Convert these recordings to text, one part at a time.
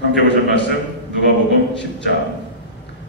함께 보실 말씀 누가복음 10장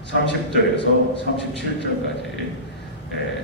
30절에서 37절까지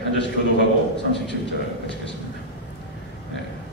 한 절씩 교독하고 37절 마치겠습니다.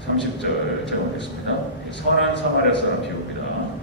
30절 제가 보겠습니다. 선한 사마리아 사람 비유입니다.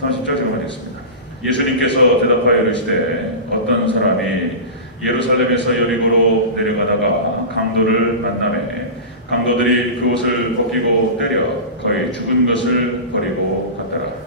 30절 제가 보겠습니다. 예수님께서 대답하여 이르시되 어떤 사람이 예루살렘에서 여리고로 내려가다가 강도를 만나매 강도들이 그 옷을 벗기고 때려 거의 죽은 것을 버리고 갔더라.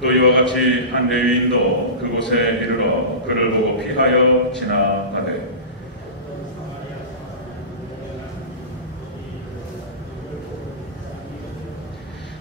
또 이와 같이 한 레위인도 그곳에 이르러 그를 보고 피하여 지나가되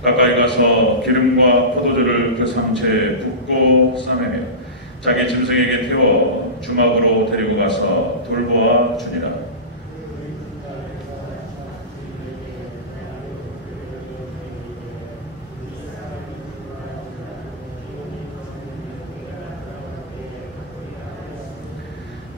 가까이 가서 기름과 포도주를 그 상체에 붓고 싸매며 자기 짐승에게 태워 주막으로 데리고 가서 돌보아 주니라.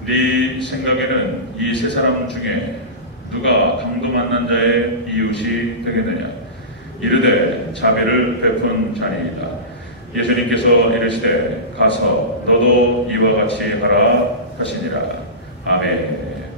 네 생각에는 이 세 사람 중에 누가 강도 만난 자의 이웃이 되겠느냐? 이르되 자비를 베푼 자니이다. 예수님께서 이르시되 가서 너도 이와 같이 하라 하시니라. 아멘.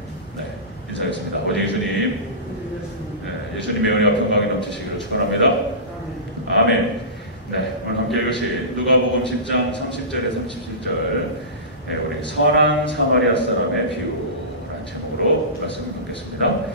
인사하겠습니다. 아버지 예수님, 예수님의 은혜와 평강이 넘치시기를 축원합니다. 아멘. 오늘 함께 읽으신 누가복음 10장 30절에 37절 우리 선한 사마리아 사람의 비유라는 제목으로 말씀을 듣겠습니다.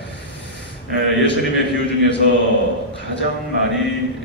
예수님의 비유 중에서 가장 많이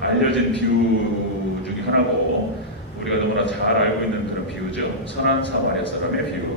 알려진 비유 중에 하나고 우리가 너무나 잘 알고 있는 그런 비유죠. 선한 사마리아 사람의 비유.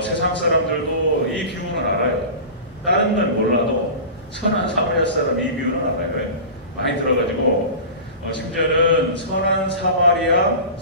세상 사람들도 이 비유는 알아요. 다른 건 몰라도 선한 사마리아 사람 이 비유는 알아요. 많이 들어가지고 심지어는 선한 사마리아법,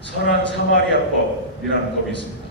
선한 사마리아법이라는 법이 있습니다.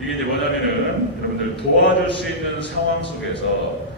이게 이제 뭐냐면은 여러분들 도와줄 수 있는 상황 속에서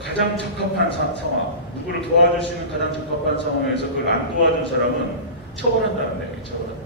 가장 적합한 상황, 누구를 도와줄 수 있는 가장 적합한 상황에서 그걸 안 도와준 사람은 처벌한다는 내용이 처벌한다.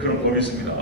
그런 법이 있습니다.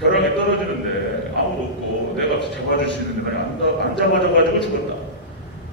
벼락이 떨어지는데 아무도 없고 내가 잡아줄 수 있는데 만약 안 잡아줘가지고 죽었다.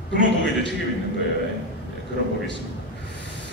그러면 그게 이제 책임이 있는 거예요. 그런 법이 있습니다.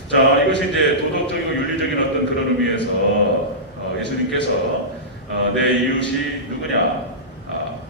자, 이것이 이제 도덕적이고 윤리적인 어떤 그런 의미에서 예수님께서 내 이웃이 누구냐?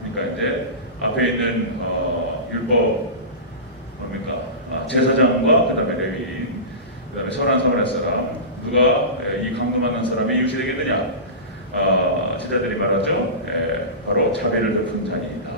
그러니까 이제 앞에 있는 율법 뭡니까? 제사장과 그다음에 레위인, 그다음에 선한 사마리아 사람, 누가 이 강도 만난 사람의 이웃이 되겠느냐? 제자들이 말하죠. 바로 자비를 베푼 자니이다.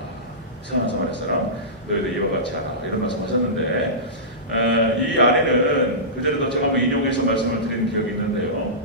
선한 사마리아 사람, 너희도 이와 같이 하라. 이런 말씀하셨는데 이 안에는 그전에도 제가 한번 인용해서 말씀을 드린 기억이 있는데요.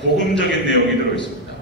복음적인 내용이 들어있습니다.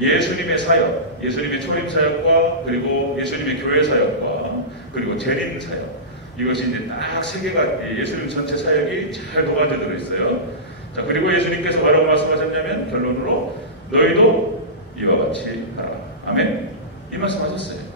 예수님의 사역, 예수님의 초림 사역과 그리고 예수님의 교회 사역과 그리고 재림 사역, 이것이 이제 딱 세 개가 예수님 전체 사역이 잘 도가져 들어있어요. 자, 그리고 예수님께서 뭐라고 말씀하셨냐면 결론으로 너희도 이와 같이 하라. 아멘. 이 말씀하셨어요.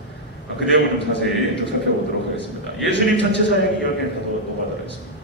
그 내용을 좀 자세히 좀 살펴보도록 하겠습니다. 예수님 전체 사역이 여기에 다 녹아 들어있습니다.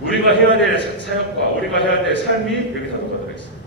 우리가 해야 될 사역과 우리가 해야 될 삶이 여기 다 녹아 들어있습니다.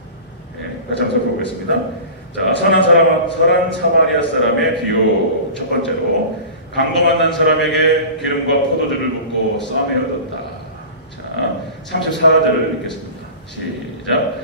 같이 한번 살펴보겠습니다. 자, 선한 사마리아 사람의 비유. 첫 번째로 강도 만난 사람에게 기름과 포도주를 붓고 쌈에 얻었다. 자, 34절을 읽겠습니다. 시작.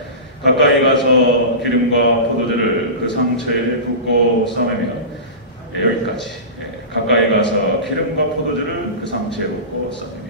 가까이 가서 기름과 포도주를 그 상처에 붓고 싸매며 여기까지. 가까이 가서 기름과 포도주를 그 상처에 붓고 싸매며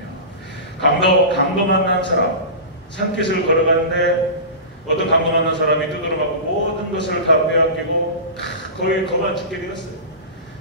강도 만난 사람, 산깃을 걸어가는데 어떤 강도 만난 사람이 두드러 맞고 모든 것을 다 빼앗기고 거의 거만 죽게 되었어요.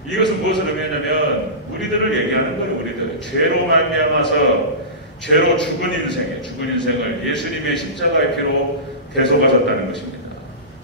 이것은 무엇을 의미하냐면 우리들을 얘기하는 거예요. 우리들 죄로 말미암아서 죄로 죽은 인생을 예수님의 십자가의 피로 대속하셨다는 것입니다.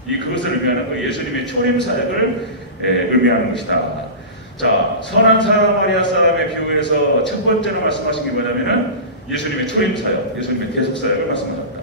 그것을 의미하는 거예요. 예수님의 초림 사역을 의미하는 것이다. 자, 선한 사마리아 사람의 비유에서 첫 번째로 말씀하신 게 뭐냐면은 예수님의 초림 사역, 예수님의 대속 사역을 말씀하셨다.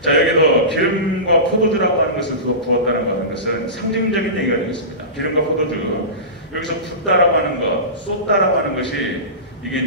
자, 여기도 기름과 포도주라고 하는 것을 부었다는 것은 상징적인 얘기가 되겠습니다. 기름과 포도주, 여기서 붓다라고 하는 것, 쏟다라고 하는 것이 이게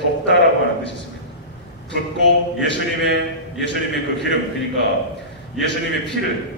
덮다라고 하는 뜻이 있습니다. 붓고 예수님의 그 기름, 그러니까 예수님의 피를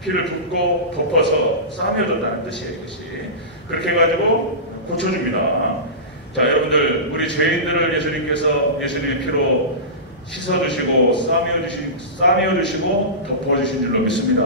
피를 붓고 덮어서 싸매어줬다는 뜻이에요. 이것이 그렇게 해가지고 고쳐줍니다. 자, 여러분들, 우리 죄인들을 예수님께서 예수님의 피로 씻어주시고 싸매어주시고 덮어주신 줄로 믿습니다.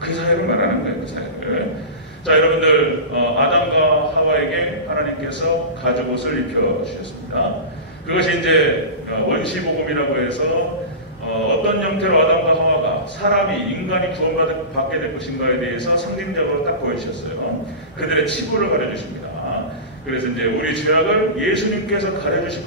그 사역을 말하는 거예요. 그 사역을. 자, 여러분들, 아담과 하와에게 하나님께서 가죽옷을 입혀주셨습니다. 그것이 이제 원시복음이라고 해서 어떤 형태로 아담과 하와가 사람이, 인간이 구원받게 될 것인가에 대해서 상징적으로 딱 보여주셨어요. 그들의 치부를 가려주십니다. 그래서 이제 우리 죄악을 예수님께서 가려주실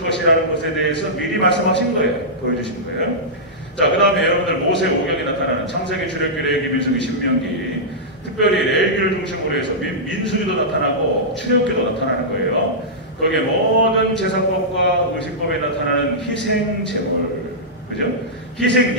것이라는 것에 대해서 미리 말씀하신 거예요. 보여주신 거예요. 자, 그 다음에 여러분들 모세 오경이 나타나는 창세기, 출애굽기, 레위기, 민수기, 신명기, 특별히 레위기를 중심으로 해서 민수기도 나타나고 출애굽기도 나타나는 거예요. 거기에 모든 제사법과 의식법에 나타나는 희생 제물, 그죠? 희생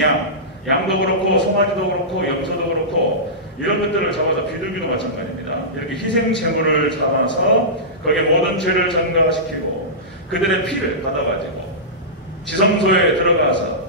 양도 그렇고 송아지도 그렇고 염소도 그렇고 이런 것들을 잡아서 비둘기도 마찬가지입니다. 이렇게 희생 제물을 잡아서 거기에 모든 죄를 전가시키고 그들의 피를 받아가지고 지성소에 들어가서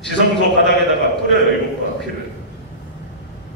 지성소 바닥에다가 뿌려요. 7번 피를.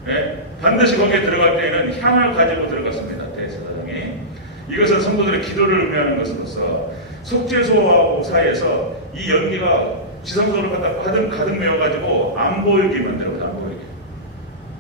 네? 반드시 거기에 들어갈 때에는 향을 가지고 들어갔습니다. 대제사장이. 이것은 성도들의 기도를 의미하는 것으로서 속죄소하고 사이에서 이 연기가 지성소를 갖다 가득 메워가지고 안 보이게 만들어요. 안 보이게.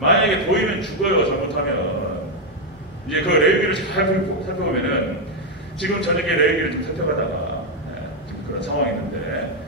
만약에 보이면 죽어요. 잘못하면. 이제 그 레위기를 잘 살펴보면은 지금 저녁에 레위기를 좀 살펴가다가 지금 그런 상황이 있는데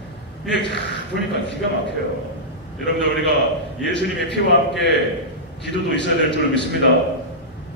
이게 보니까 기가 막혀요. 여러분들, 우리가 예수님의 피와 함께 기도도 있어야 될 줄 믿습니다.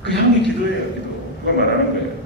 그 향이 기도예요. 기도. 그걸 말하는 거예요.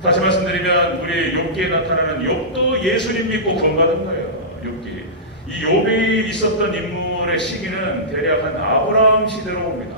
다시 말씀드리면 우리 욥기에 나타나는 욥도 예수님 믿고 구원받은 거예요. 욥기. 이 욥이 있었던 인물의 시기는 대략 한 아브라함 시대로 옵니다.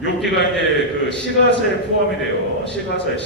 욥기가 이제 그 시가서에 포함이 돼요. 시가서에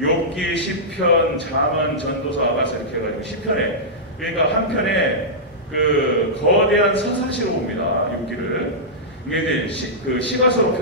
욥기, 시편, 잠언, 전도서, 아가서 이렇게 해가지고 시편에, 그러니까 한 편에 그 거대한 서사시로 봅니다. 욥기를. 이게 이제 시가서로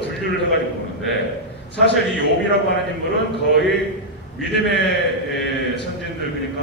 분류를 해가지고 보는데, 사실 이 욥이라고 하는 인물은 거의 믿음의 선진들, 그러니까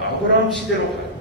아브라함 시대로 가요.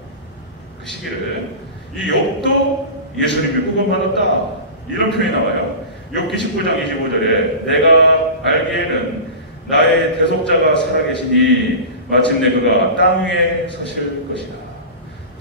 그 시기를. 이 욥도 예수님이 구원받았다. 이런 표현이 나와요. 욥기 19장 25절에 내가 알기에는 나의 대속자가 살아계시니 마침내 그가 땅 위에 서실 것이다.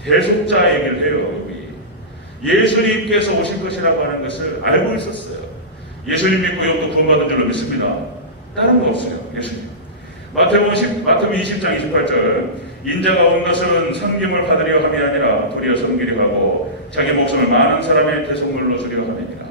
대속자 얘기를 해요. 여기. 예수님께서 오실 것이라고 하는 것을 알고 있었어요. 예수님 믿고 욥도 구원받은 줄로 믿습니다. 다른 거 없어요. 예수님. 마태복음 20장 28절 인자가 온 것은 섬김을 받으려 함이 아니라 도리어 섬기려 하고 자기 목숨을 많은 사람의 대속물로 주려 함이니라.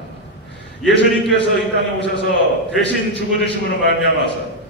예수님께서 이 땅에 오셔서 대신 죽어주심으로 말미암아서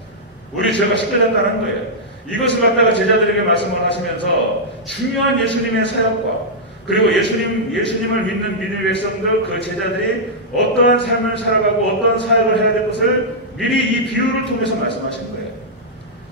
우리 죄가 씻겨졌다는 거예요. 이것을 갖다가 제자들에게 말씀을 하시면서 중요한 예수님의 사역과 그리고 예수님을 믿는 믿음의 백성들, 그 제자들이 어떠한 삶을 살아가고 어떠한 사역을 해야 될 것을 미리 이 비유를 통해서 말씀하신 거예요.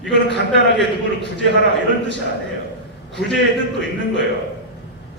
이거는 간단하게 누구를 구제하라 이런 뜻이 아니에요. 구제의 뜻도 있는 거예요.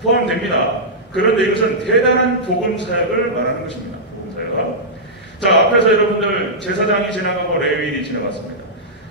포함됩니다. 그런데 이것은 대단한 복음 사역을 말하는 것입니다. 복음 사역. 자, 앞에서 여러분들 제사장이 지나가고 레위인이 지나갔습니다.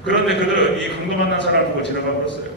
그런데 그들은 이 강도 만난 사람을 보고 지나가 버렸어요.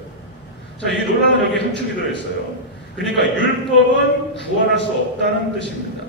자, 이 논란은 여기 함축이 들어있어요. 그러니까 율법은 구원할 수 없다는 뜻입니다.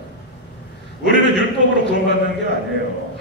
우리는 율법으로 구원받는 게 아니에요.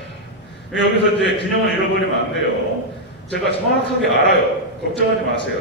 여기서 이제 균형을 잃어버리면 안 돼요. 제가 정확하게 알아요. 걱정하지 마세요.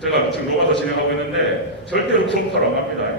제가 지금 로마서 진행하고 있는데 절대로 구원파로 안 갑니다.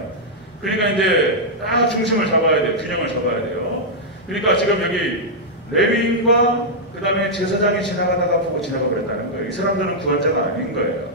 그러니까 이제 딱 중심을 잡아야 돼요. 균형을 잡아야 돼요. 그러니까 지금 여기 레위인과 그 다음에 제사장이 지나가다가 보고 지나가 버렸다는 거예요. 이 사람들은 구원자가 아닌 거예요.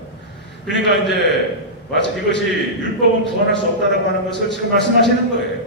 그러니까 이제 마치 이것이 율법은 구원할 수 없다라고 하는 것을 지금 말씀하시는 거예요.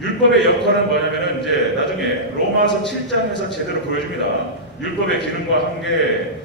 율법의 역할은 뭐냐면은 이제 나중에 로마서 7장에서 제대로 보여줍니다. 율법의 기능과 한계,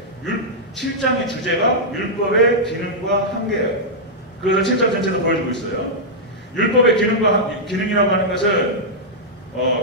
7장의 주제가 율법의 기능과 한계예요. 그래서 7장 전체도 보여주고 있어요. 율법의 기능이라고 하는 것은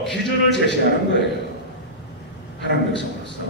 기준을 제시하는 거예요. 하나님 백성으로서.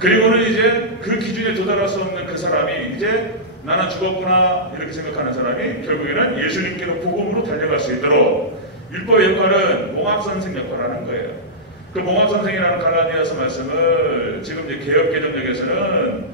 그리고는 이제 그 기준에 도달할 수 없는 그 사람이 이제 나는 죽었구나 이렇게 생각하는 사람이 결국에는 예수님께로 복음으로 달려갈 수 있도록 율법의 역할은 몽합선생 역할을 하는 거예요. 그 몽합선생이라는 갈라디아서 말씀을 지금 이제 개혁개정역에서는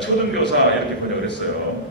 초등교사 이렇게 번역을 했어요.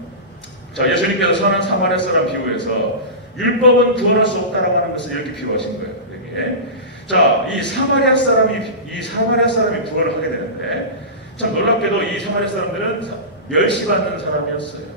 자, 예수님께서 선한 사마리아 사람 비유해서 율법은 구원할 수 없다라고 하는 것을 이렇게 비유하신 거예요. 여기에. 자, 이 사마리아 사람이 구원을 하게 되는데, 참 놀랍게도 이 사마리아 사람들은 멸시받는 사람이었어요.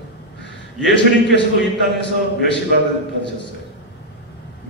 예수님께서도 이 땅에서 멸시받으셨어요.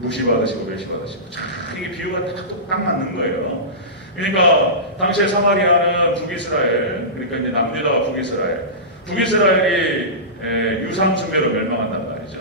무시받으시고 멸시받으시고. 참 이게 비유가 딱 맞는 거예요. 그러니까 당시에 사마리아는 북이스라엘, 그러니까 이제 남유다와 북이스라엘이 유상숭배로 멸망한단 말이죠.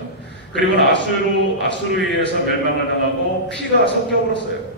그리고 아수르에 의해서 멸망을 당하고 피가 섞여버렸어요.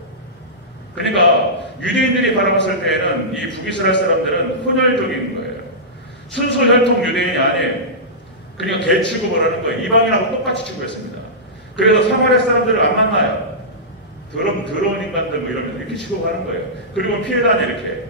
그러니까 유대인들이 바라봤을 때에는 이 북이스라엘 사람들은 혼혈족인 거예요. 순수 혈통 유대인이 아니에요. 그러니까 개 취급을 하는 거예요. 이방인하고 똑같이 취급했습니다. 그래서 사마리아 사람들을 안 만나요. 더러운 인간들 뭐 이러면서 이렇게 취급하는 거예요. 그리고 피해다니 이렇게.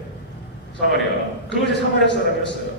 사마리아. 그것이 사마리아 사람이었어요.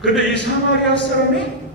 근데 이 사마리아 사람이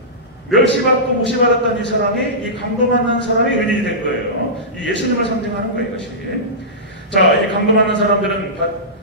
멸시받고 무시받았던 이 사람이 이 강도 만난 사람이 은인이 된 거예요. 이 예수님을 상징하는 거예요, 이것이. 자, 이 강도 만난 사람들은,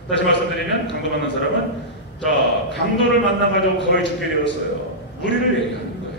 다시 말씀드리면, 강도 만난 사람은, 자, 강도를 만나가지고 거의 죽게 되었어요. 우리를 얘기하는 거예요.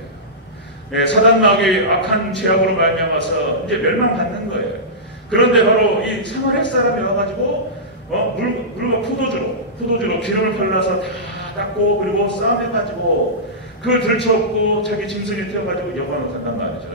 네, 사단마귀 악한 죄악으로 말미암아서 이제 멸망받는 거예요. 그런데 바로 이 사마리아 사람이 와가지고, 물과 포도주로 기름을 발라서 다 닦고, 그리고 싸움해가지고, 그걸 들쳐업고 자기 짐승에 태워가지고 여관으로 간단 말이죠.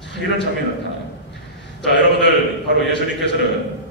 자, 이런 장면이 나타나요. 자, 여러분들, 바로 예수님께서는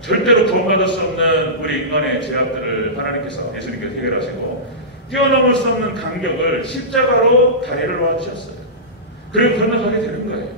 절대로 구원받을 수 없는 우리 인간의 죄악들을 하나님께서 예수님께서 해결하시고 뛰어넘을 수 없는 간격을 십자가로 다리를 놓아주셨어요. 그리고 건너가게 되는 거예요.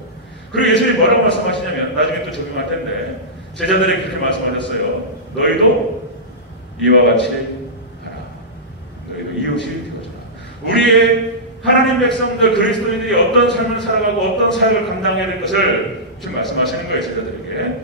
그리고 예수님이 뭐라고 말씀하시냐면, 나중에 또 적용할 텐데, 제자들에게 그렇게 말씀하셨어요. 너희도 이와 같이 하라. 너희도 이웃이 되어줘라. 우리의 하나님 백성들 그리스도인들이 어떤 삶을 살아가고 어떤 사역을 감당해야 될 것을 지금 말씀하시는 거예요, 제자들에게.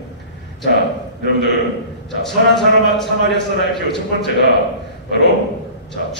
자, 여러분들, 자, 선한 사마리아 사람의 비유 첫 번째가 바로, 자,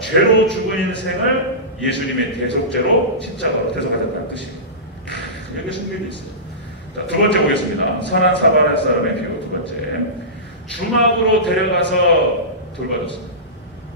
죄로 죽은 인생을 예수님의 대속죄로 십자가로 대속하셨다는 뜻이에요. 여기 숨겨져 있어요. 자, 두 번째 보겠습니다. 선한 사마리아 사람의 비유 두 번째. 주막으로 데려가서 돌봐줬습니다.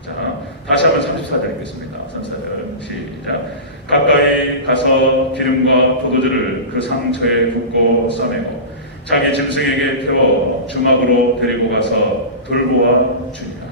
자, 다시 한번 34절 읽겠습니다. 34절 시작. 가까이 가서 기름과 포도주를 그 상처에 붓고 싸매고 자기 짐승에게 태워 주막으로 데리고 가서 돌보아 주니라.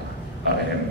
아멘.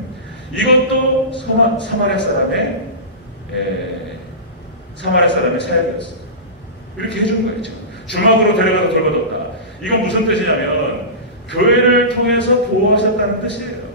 이것도 사마리아 사람의 사역이었어요. 이렇게 해주는 거예요. 주막으로 데려가서 돌봐줬다. 이건 무슨 뜻이냐면 교회를 통해서 보호하셨다는 뜻이에요.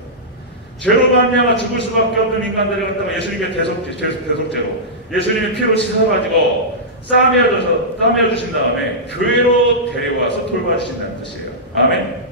죄로 말미암아 죽을 수밖에 없는 인간들을 갖다가 예수님의 대속죄로 예수님의 피로 씻어가지고 싸매어 주신 다음에 교회로 데려와서 돌봐주신다는 뜻이에요. 아멘.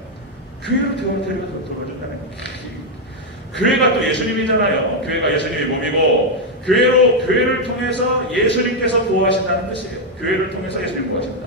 교회로 데려와서 돌봐준다는 거예요. 교회가 또 예수님이잖아요. 교회가 예수님의 몸이고 교회를 통해서 예수님께서 보호하신다는 뜻이에요. 교회를 통해서 예수님 보호하신다.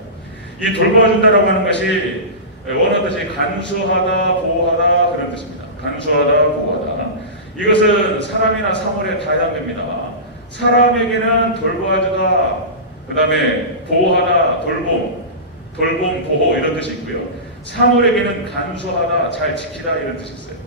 이 돌봐준다라고 하는 것이 원하는 뜻이 간수하다, 보호하다 그런 뜻입니다. 간수하다, 보호하다. 이것은 사람이나 사물에 다 해당됩니다. 사람에게는 돌봐주다, 그 다음에 보호하다, 돌봄, 보호 이런 뜻이 있고요. 사물에게는 간수하다, 잘 지키다 이런 뜻이 있어요.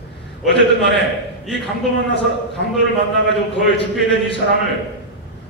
어쨌든 간에 이 강도를 만나가지고 거의 죽게 된 이 사람을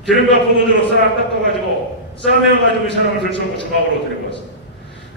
기름과 포도주로 닦아가지고 싸매어가지고 이 사람을 들쳐오고 주막으로 데리고 왔습니다.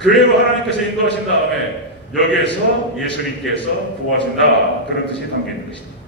교회로 하나님께서 인도하신 다음에 여기에서 예수님께서 보호하신다 그런 뜻이 담겨있는 것입니다.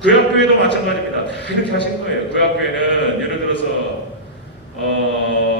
구약교회도 마찬가지입니다. 다 이렇게 하신 거예요. 구약교회는 예를 들어서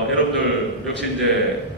여러분들 역시 이제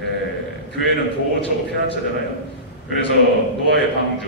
교회는 보호처고 피난처잖아요. 그래서 노아의 방주,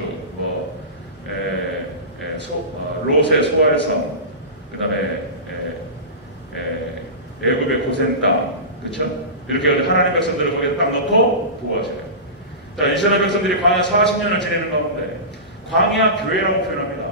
롯의 소활 섬, 그 다음에 애굽의 고센 땅, 그렇죠? 이렇게 해서 하나님 백성들을 거기에 딱 넣고 보호하셔요. 자, 이스라엘 백성들이 광야 40년을 지내는 가운데 광야 교회라고 표현합니다.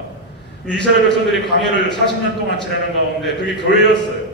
이스라엘 백성들이 광야를 40년 동안 지내는 가운데 그게 교회였어요.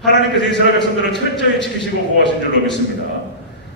하나님께서 이스라엘 백성들을 철저히 지키시고 보호하신 줄로 믿습니다.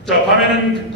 자, 밤에는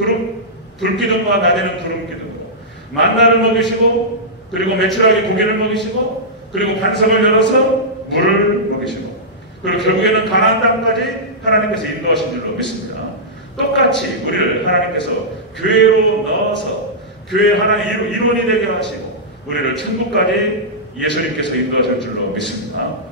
불기둥과 낮에는 구름기둥으로 만나를 먹이시고 그리고 메추라기 고기를 먹이시고 그리고 반석을 열어서 물을 먹이시고 그리고 결국에는 가나안 땅까지 하나님께서 인도하신 줄로 믿습니다. 똑같이 우리를 하나님께서 교회로 넣어서 교회 하나의 일원이 되게 하시고 우리를 천국까지 예수님께서 인도하실 줄로 믿습니다.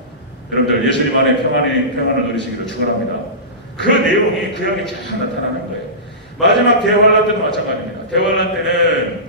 여러분들 예수님 안에 평안을 누리시기를 축원합니다. 그 내용이 구약에 쫙 나타나는 거예요. 마지막 대환란 때도 마찬가지입니다. 대환란 때는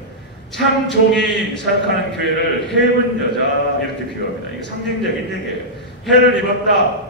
참 종이 사역하는 교회를 해입은 여자 이렇게 비유합니다. 이게 상징적인 얘기예요. 해를 입었다.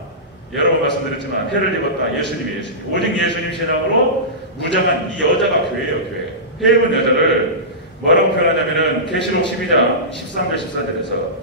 여러 번 말씀드렸지만 해를 입었다. 예수님. 오직 예수님 신앙으로 무장한 이 여자가 교회예요. 교회. 해입은 여자를 뭐라고 표현하냐면은 계시록 12장 13절 14절에서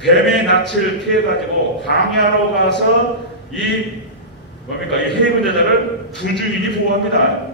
뱀의 낯을 피해가지고 광야로 가서 이 해입은 여자를 부주인이 보호합니다.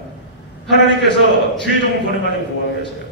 하나님께서 주의 종을 보내가지고 보호하게 하셔요.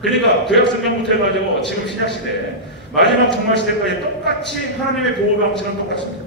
그러니까 구약성경부터 해가지고 지금 신약시대 마지막 종말시대까지 똑같이 하나님의 보호 방식은 똑같습니다.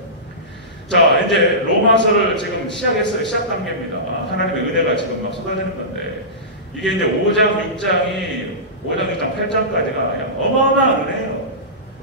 자, 이제 로마서를 지금 시작했어요. 시작 단계입니다. 하나님의 은혜가 지금 막 쏟아지는 건데 이게 이제 5장 6장 8장까지가 어마어마한 은혜예요.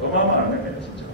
어마어마한 은혜예요, 진짜.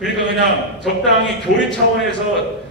그러니까 그냥 적당히 교리 차원에서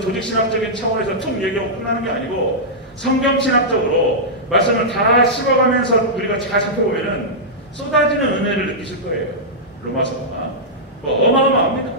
조직신학적인 차원에서 툭 얘기하고 끝나는 게 아니고 성경신학적으로 말씀을 다 씹어가면서 우리가 잘 살펴보면은 쏟아지는 은혜를 느끼실 거예요. 로마서가. 어마어마합니다.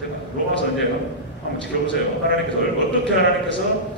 제가 로마서 이제 한번 지켜보세요. 하나님께서 어떻게 하나님께서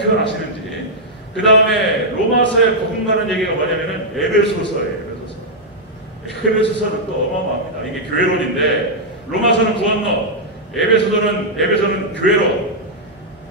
표현하시는지. 그 다음에 로마서에 거듭나는 얘기가 뭐냐면은 에베소서예요. 에베소서는 또 어마어마합니다. 이게 교회론인데 로마서는 구원론, 에베소는 교회론.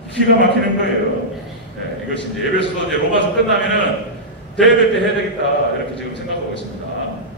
기가 막히는 거예요. 네, 이것이 이제 에베소서 이제 로마서 끝나면은 대회 때 해야 되겠다 이렇게 지금 생각하고 있습니다.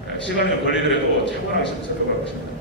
네, 시간이 좀 걸리더라도 차분하게 살펴볼 것입니다.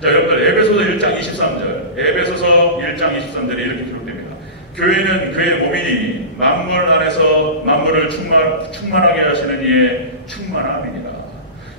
자, 여러분들 에베소서 1장 23절, 에베소서 1장 23절에 이렇게 기록됩니다. 교회는 그의 몸이니 만물 안에서 만물을 충만하게 하시는 이의 충만함이니라.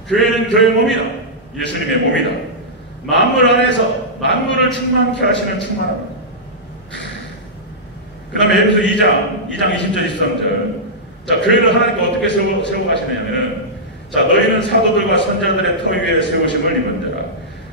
교회는 그의 몸이다. 예수님의 몸이다. 만물 안에서 만물을 충만케 하시는 충만함이다. 그 다음에 에베소 2장 20절 23절. 자, 교회를 하나님께 어떻게 세워 가시느냐면은, 자, 너희는 사도들과 선자들의 터 위에 세우심을 입은 자라.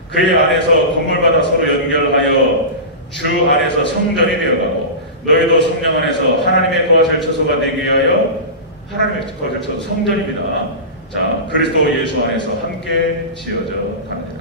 그의 안에서 건물마다 서로 연결하여 주 안에서 성전이 되어가고, 너희도 성령 안에서 하나님의 거하실 처소가 되기 위하여 하나님의 거하실 처소 성전입니다. 자, 그리스도 예수 안에서 함께 지어져 가느니라.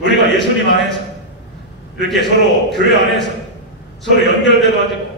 우리가 예수님 안에서 이렇게 서로 교회 안에서 서로 연결돼가지고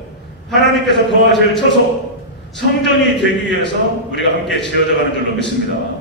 하나님께서 거하실 처소 성전이 되기 위해서 우리가 함께 지어져 가는 줄로 믿습니다.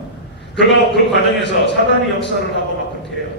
그 과정에서 사단이 역사를 하고 막 그렇게 해요.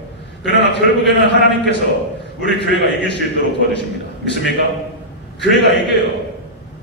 그러나 결국에는 하나님께서 우리 교회가 이길 수 있도록 도와주십니다. 믿습니까? 교회가 이겨요.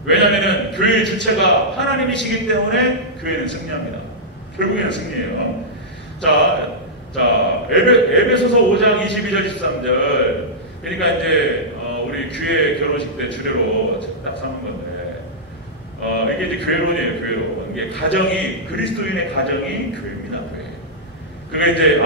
왜냐하면 교회의 주체가 하나님이시기 때문에 교회는 승리합니다. 결국에는 승리해요. 자, 에베소서 5장 22절 23절. 그러니까 이제 우리 교회 결혼식 때 주례로 딱 삼은 건데, 이게 이제 교회론이에요. 교회론. 이게 가정이, 그리스도인의 가정이 교회입니다. 교회. 그게 이제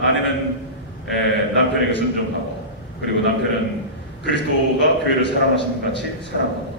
아내는 남편에게 순종하고, 그리고 남편은 그리스도가 교회를 사랑하시는 것 같이 사랑하고,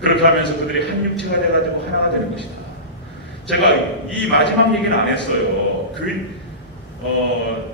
그렇게 하면서 그들이 한 육체가 돼가지고 하나가 되는 것이다. 제가 이 마지막 얘기는 안 했어요.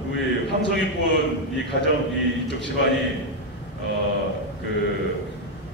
우리 황성익군 이 가정, 이쪽 집안이,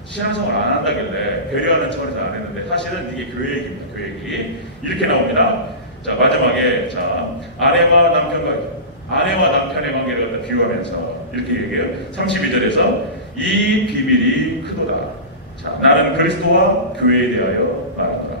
신앙생활 안 한다길래 배려하는 차원에서 안 했는데, 사실은 이게 교회 얘기입니다. 교회 얘기. 이렇게 나옵니다. 자, 마지막에, 자, 아내와 남편의 관계를 갖다 비유하면서 이렇게 얘기해요. 32절에서 이 비밀이 크도다. 자, 나는 그리스도와 교회에 대하여 말하노라.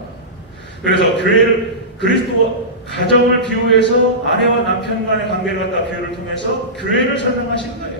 그래서 그리스도와 가정을 비유해서 아내와 남편 간의 관계를 갖다 비유를 통해서 교회를 설명하시는 거예요.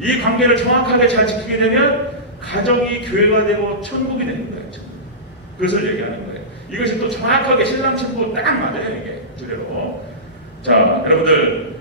이 관계를 정확하게 잘 지키게 되면 가정이 교회가 되고 천국이 되는 거예요. 그것을 얘기하는 거예요. 이것이 또 정확하게 신랑 신부 딱 맞아요. 이게 주례로. 자, 여러분들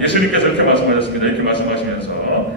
예수님께서 이렇게 말씀하셨습니다. 이렇게 말씀하시면서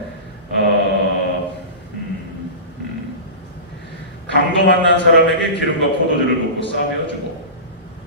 강도 만난 사람에게 기름과 포도주를 붓고 싸매어 주고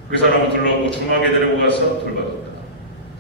그 사람을 둘러고 주막에 데리고 가서 돌봐줍니다.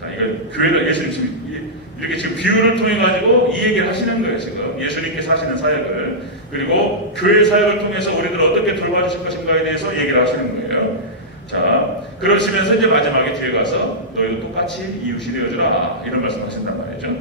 자, 이거 교회를 예수님 이렇게 지금 비유를 통해 가지고 이 얘기를 하시는 거예요. 지금 예수님께서 하시는 사역을, 그리고 교회 사역을 통해서 우리들 어떻게 돌봐주실 것인가에 대해서 얘기를 하시는 거예요. 자, 그러시면서 이제 마지막에 뒤에 가서 너희도 똑같이 이웃이 되어주라 이런 말씀하신단 말이죠.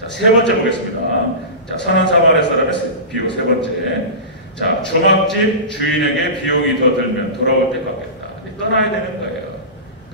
자, 세 번째 보겠습니다. 자, 선한 사마리아 사람의 비유 세 번째. 자, 주막집 주인에게 비용이 더 들면 돌아올 때 갚겠다. 떠나야 되는 거예요.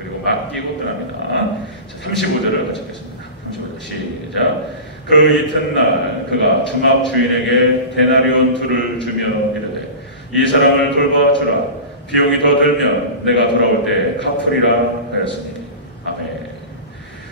그리고 맡기고 떠납니다. 35절을 같이 읽겠습니다. 35절 시작. 그 이튿날 그가 주막 주인에게 데나리온 둘을 주며 이르되 이 사람을 돌봐주라. 비용이 더 들면 내가 돌아올 때 갚으리라 하였으니. 아멘.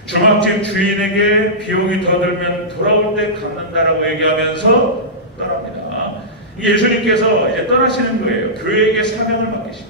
주막집 주인에게 비용이 더 들면 돌아올 때 갚는다라고 얘기하면서 떠납니다. 예수님께서 이제 떠나시는 거예요. 교회에게 사명을 맡기시고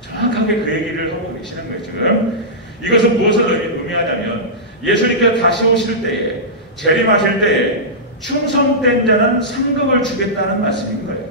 정확하게 그 얘기를 하고 계시는 거예요. 지금 이것은 무엇을 의미하냐면 예수님께서 다시 오실 때에 재림하실 때에 충성된 자는 상급을 주겠다는 말씀인 거예요.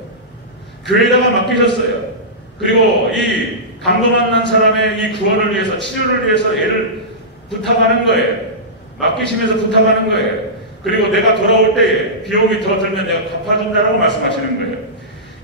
교회에다가 맡기셨어요. 그리고 이 강도 만난 사람의 이 구원을 위해서, 치료를 위해서 애를 부탁하는 거예요. 맡기시면서 부탁하는 거예요. 그리고 내가 돌아올 때에 비용이 더 들면 내가 갚아준다라고 말씀하시는 거예요.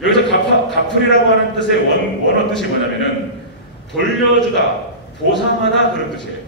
여기서 갚으리라고 하는 뜻의 원어 뜻이 뭐냐면은 돌려주다, 보상하다 그런 뜻이에요.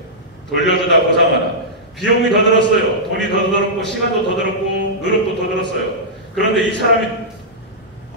돌려주다, 보상하다. 비용이 더 들었어요. 돈이 더 들었고 시간도 더 들었고 노력도 더 들었어요. 그런데 이 사람이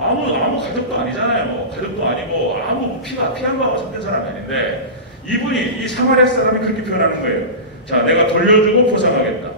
아무 가족도 아니잖아요. 가족도 아니고 아무 피한 거하고 섞인 사람이 아닌데 이분이 이 사마리아 사람이 그렇게 표현하는 거예요. 자, 내가 돌려주고 보상하겠다.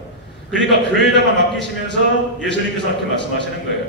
그러니까 교회에다가 맡기시면서 예수님께서 이렇게 말씀하시는 거예요.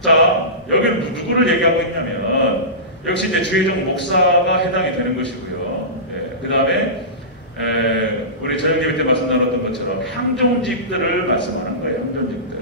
자, 여기는 누구를 얘기하고 있냐면 역시 이제 주의정 목사가 해당이 되는 것이고요. 그 다음에 우리 저녁예배 때 말씀 나눴던 것처럼 항종직들을 말씀하는 거예요. 항종직들.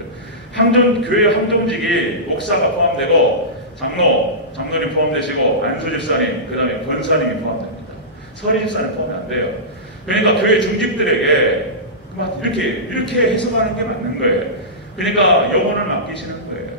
교회 항종직이 목사가 포함되고 장로님 포함되시고 안수집사님, 그 다음에 권사님이 포함됩니다. 서리집사님 포함이 안 돼요. 그러니까 교회 중직들에게 막 이렇게 해석하는 게 맞는 거예요. 그러니까 영혼을 맡기시는 거예요.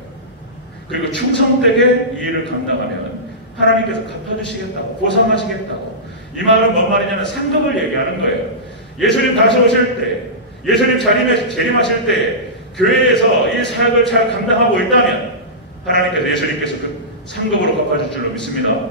그리고 충성되게 이 일을 감당하면 하나님께서 갚아주시겠다고, 보상하시겠다고. 이 말은 뭔 말이냐면 상급을 얘기하는 거예요. 예수님 다시 오실 때, 예수님 재림하실 때 교회에서 이 사역을 잘 감당하고 있다면 하나님께서, 예수님께서 그 상급으로 갚아줄 줄로 믿습니다.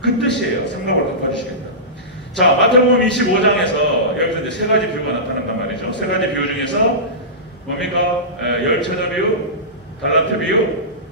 그 뜻이에요. 상급으로 갚아주시겠다. 자, 마태복음 25장에서 여기서 이제 세 가지 비유가 나타난단 말이죠. 세 가지 비유 중에서 뭡니까? 열처자 비유, 달란트 비유,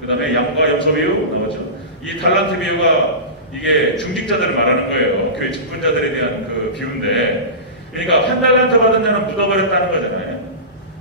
그 다음에 양과 염소 비유 나오죠. 이 달란트 비유가 이게 중직자들을 말하는 거예요. 교회 직분자들에 대한 그 비유인데, 그러니까 한 달란트 받은 자는 묻어버렸다는 거잖아요.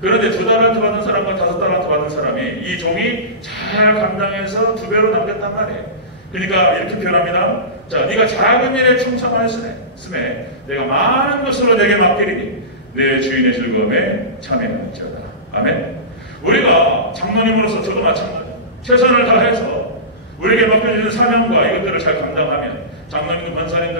그런데 2달란트 받은 사람과 5달란트 받은 사람이 이 종이 잘 감당해서 2배로 남겼단 말이에요. 그러니까 이렇게 표현합니다. 자, 네가 작은 일에 충성하였음에 내가 많은 것으로 내게 맡기리니 내 주인의 즐거움에 참여할지어다. 아멘. 우리가 장로님으로서 저도 마찬가지입니다. 최선을 다해서 우리에게 맡겨주는 사명과 이것들을 잘 감당하면 장로님도 권사님도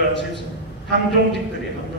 할 수 있습니다. 항종직들이에요.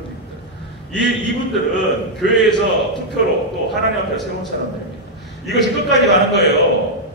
이분들은 교회에서 투표로 또 하나님 앞에 세운 사람들입니다. 이것이 끝까지 가는 거예요.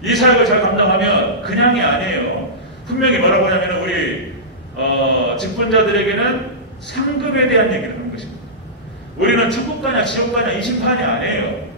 이 사역을 잘 감당하면 그냥이 아니에요. 분명히 뭐라고 하냐면 우리 직분자들에게는 상급에 대한 얘기를 하는 것입니다. 우리는 천국 가냐 지옥 가냐 이 심판이 아니에요.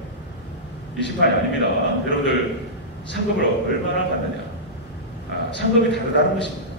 이 심판이 아닙니다. 여러분들 상급을 얼마나 받느냐. 상급이 다르다는 것입니다.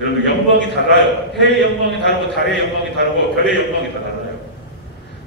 여러분 영광이 달라요. 해의 영광이 다르고 달의 영광이 다르고 별의 영광이 다 달라요.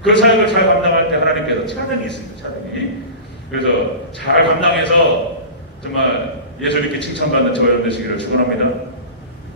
그 사역을 잘 감당할 때 하나님께서 차등이 있습니다. 차등이. 그래서 잘 감당해서 정말 예수님께 칭찬받는 저와 여러분 되시기를 축원합니다.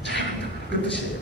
잘 감당하는 그 뜻이에요.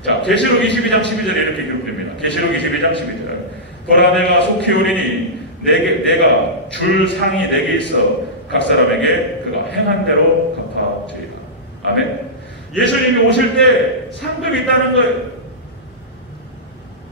자, 계시록 22장 12절에 이렇게 기록됩니다. 계시록 22장 12절. 보라 내가 속히 오리니 내가 줄 상이 내게 있어 각 사람에게 그가 행한 대로 갚아주리라. 아멘. 예수님이 오실 때 상급이 있다는 거예요.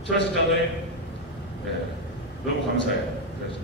조하식 장로님, 네, 너무 감사해요. 그래서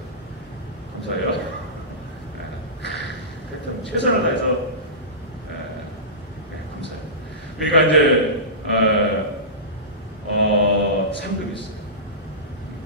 감사해요. 네, 최선을 다해서 감사해요. 그러니까 이제 상급이 있어요.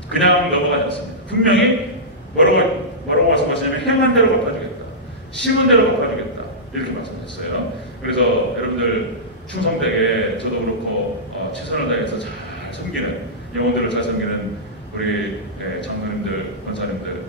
그냥 넘어가지 않습니다. 분명히 뭐라고 말씀하시냐면 행한 대로 갚아주겠다. 심은 대로 갚아주겠다. 이렇게 말씀하셨어요. 그래서 여러분들 충성되게 저도 그렇고 최선을 다해서 잘 섬기는, 영혼들을 잘 섬기는 우리 장로님들, 권사님들,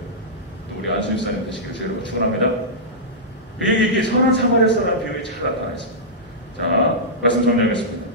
또 우리 안수집사님들 시키를 주기로 축원합니다. 이게 선한 사마리아 사람 비유가 잘 나타나 있습니다. 자, 말씀 정리하겠습니다.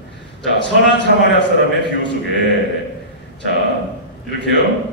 자, 선한 사마리아 사람의 비유 속에 자 이렇게요.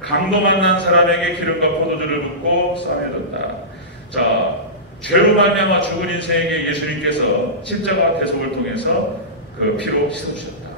강도 만난 사람에게 기름과 포도주를 붓고 싸매줬다. 자, 죄로 말미암아 죽은 인생에게 예수님께서 십자가 대속을 통해서 그 피로 씻어주셨다.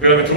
그 다음에 두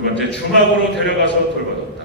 번째 중학으로 데려가서 돌봐줬다.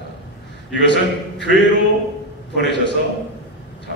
이것은 교회로 보내셔서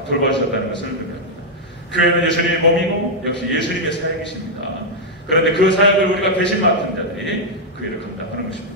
돌봐주셨다는 것을 의미합니다. 교회는 예수님의 몸이고 역시 예수님의 사역이십니다. 그런데 그 사역을 우리가 대신 맡은 자들이 그 일을 감당하는 것입니다.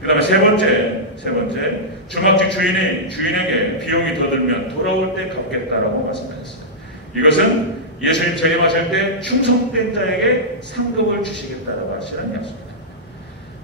그 다음에 세 번째 중학집 주인에게 비용이 더 들면 돌아올 때 갚겠다라고 말씀하셨습니다. 이것은 예수님 재림하실 때 충성된 자에게 상급을 주시겠다라고 하시는 약속입니다.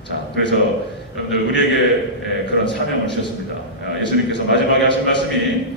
자, 그래서 여러분들 우리에게 그런 사명을 주셨습니다. 예수님께서 마지막에 하신 말씀이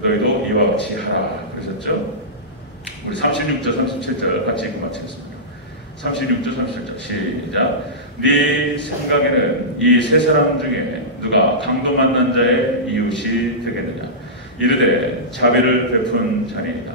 너희도 이와 같이 하라 그러셨죠. 우리 36절 37절 같이 읽고 마치겠습니다. 36절 37절 시작. 네 생각에는 이 세 사람 중에 누가 강도 만난 자의 이웃이 되겠느냐. 이르되 자비를 베푼 자니이다.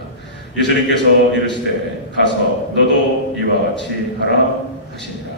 예수님께서 이르시되 가서 너도 이와 같이 하라 하시니라.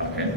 아멘.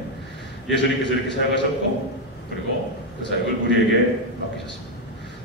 예수님께서 이렇게 사역하셨고 그리고 그 사역을 우리에게 맡기셨습니다.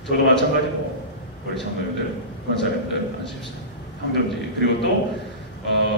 저도 마찬가지로 우리 장로님들, 권사님들 하십시오. 한명지 그리고 또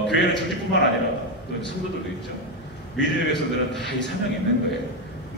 교회는 중직뿐만 아니라 또 성도들도 있죠. 믿음의 백성들은 다 이 사명이 있는 거예요.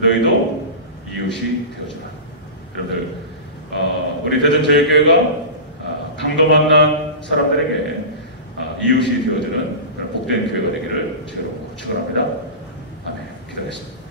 너희도 이웃이 되어주라. 여러분들 우리 대전제일교회가 강도 만난 사람들에게 이웃이 되어주는 그런 복된 교회가 되기를 주로 축원합니다. 아멘. 기도하겠습니다.